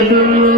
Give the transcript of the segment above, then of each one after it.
వింతలు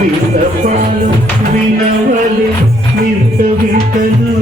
వింతపాలు వినవలి వింత వింతలు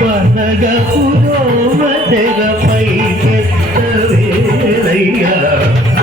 పనగా పురోమతెరపై చెత్తవేలయ్యా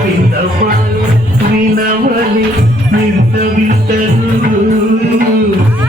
వింతపాలు వినవలి వింత వింతలు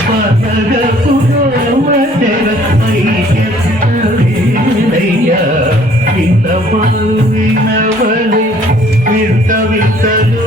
పనగా పురోమతెరపై చెత్తవేలయ్యా వింతపాలు వినవలి వింత వింతలు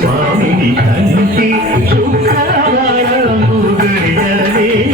స్వామిని కంటి శుక్రవారము గడియలేంత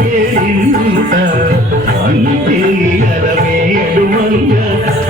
అంతే అలమేడు మంగ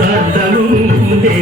అందరుండే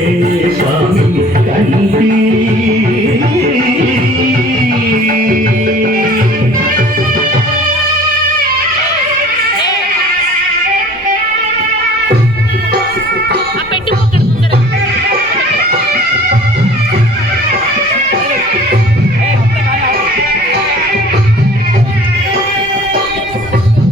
స్వామిని కంటి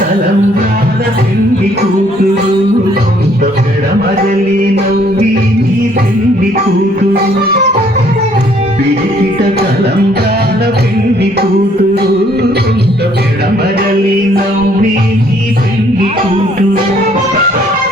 తలంబ్రాల పెండి కూతురు సొంత పెడమరలి నవ్వి నీ పెండి కూతురు పిడికిట తలంబ్రాల పెండి కూతురు సొంత పెడమరలి నవ్వి నీ పెండి కూతురు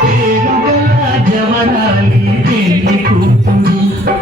పేరుగల జవనాలి పెండి కూతురు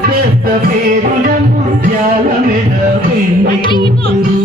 పెద్ద పేరుల ముత్యాల మెడ పెండి కూతురు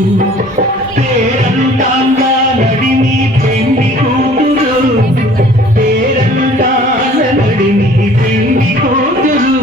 పేరంటాంగా నడిని పెండి కూతురు పేరంటాల నడిని పెండి కూతురు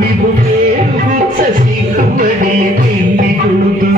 నీవు పేరు గుచ్చ సిగ్గుబడి పెండి కూతురు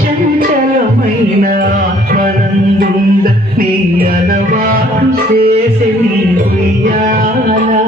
చంచలమైన ఆత్మనందుండ నీ అలవాటు చేసి నీ ఉయ్యాలా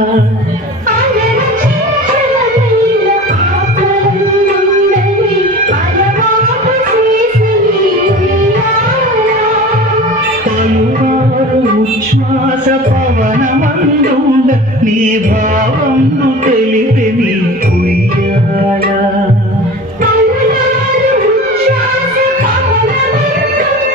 ఉచ్ఛ్వాస పవనమందుండ నీ భావంను తెలిపి నీ ఉయ్యాలా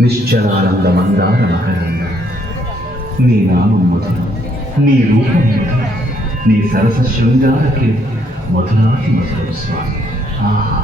నిశ్చలానంద మందార మకరంద నీ నామం మధురం నీ రూపం మధురం నీ సరస శృంగారకి మధురాతి మధురం స్వామి ఆహా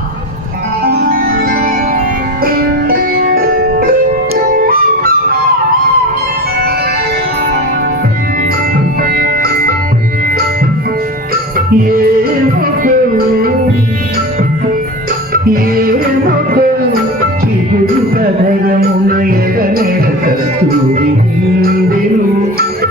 చిగురుకధరమున ఎడనెడ కస్తూరి నిండెను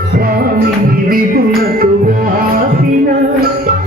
స్వామి విపులతు వాసిన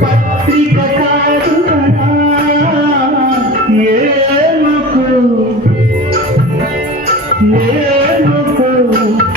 పత్రిక కాదు కదా ఏమకు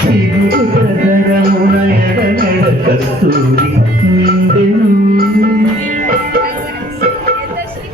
చిగురుకధరమున ఎడనెడ కస్తూరి నిండెను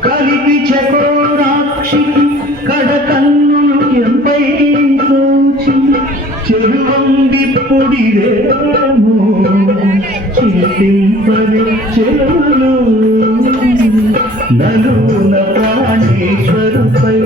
కలిపి చకోరాక్షి కడకన్నులు ఎంపై తోచి చెరువంది పొడిరేమో చేతింపని చెరువులు నలున ప్రాణేశ్వరుపై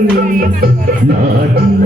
నాటిన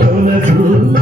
కొనసూలు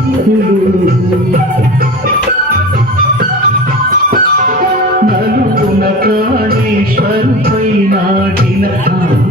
నలున ప్రాణేశ్వరుపై నాటిన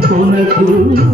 కొనసూలు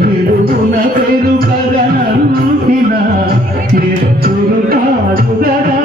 నిలువున పెరుగగనంటిన ఎత్తులు కాదు గదా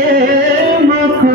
ఏమకు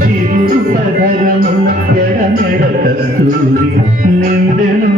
చిరు పదరమున ఎడమెడ కస్తూరి నిండెను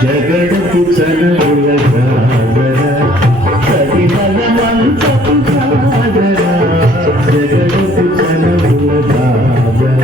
జగడపు చనముల సాగర సరిమలమంతపు సాగర జగడపు చనముల సాగర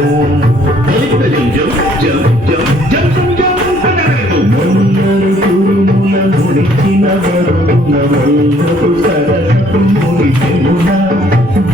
మొన్నరు కురుముల ముడిచిన వరుణ వల్లపు సరసపు ముడిచెమున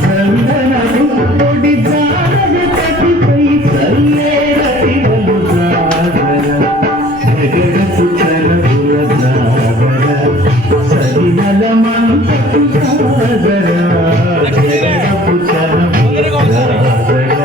చందనపు పొడి సాగర తటిపై చల్లేరటి వలు సాగర జగడపు చనముల సాగర సరిమలమంతపు సాగర జగడపు చనముల సాగర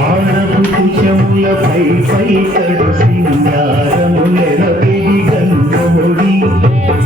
ఆడపు కుశములపై పైకడు సింగారములెరపి గంగముడి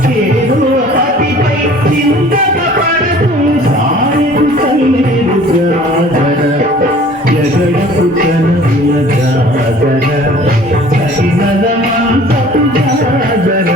చేరువతిపై చింతక పడకు సాయకు కల్లేరు సాగర జగడపు చనముల సాగర సరిమలమంతపు సాగర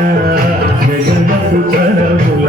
జగడపు చనముల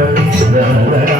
సాగర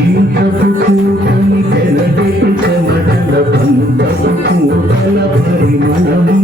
పింకపు కూటమి తెలగెటు చెమటల పంకపు కూటల పరిమళము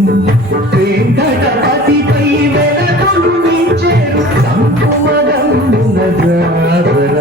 వెంకటపతిపై వెలకులు మించెను సంకుమదమ్మున జాగర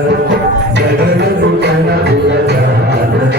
జగడపు చనముల జాగర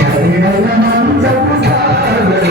సరిమలమంతపు సాగర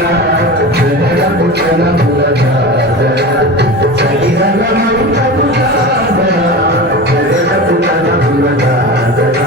జగడపు చనముల జాగర సరిమలమంతపు సాగర జగడపు చనముల జాగర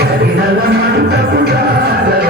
సరిమలమంతపు సాగర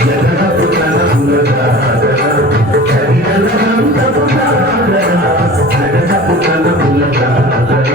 జగడపు చనముల జాగర సరిమలమంతపు సాగర జగడపు చనముల జాగర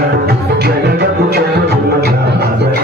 జగడపు చనముల జాగర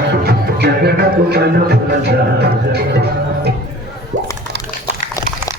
జగడపు చనముల జాగర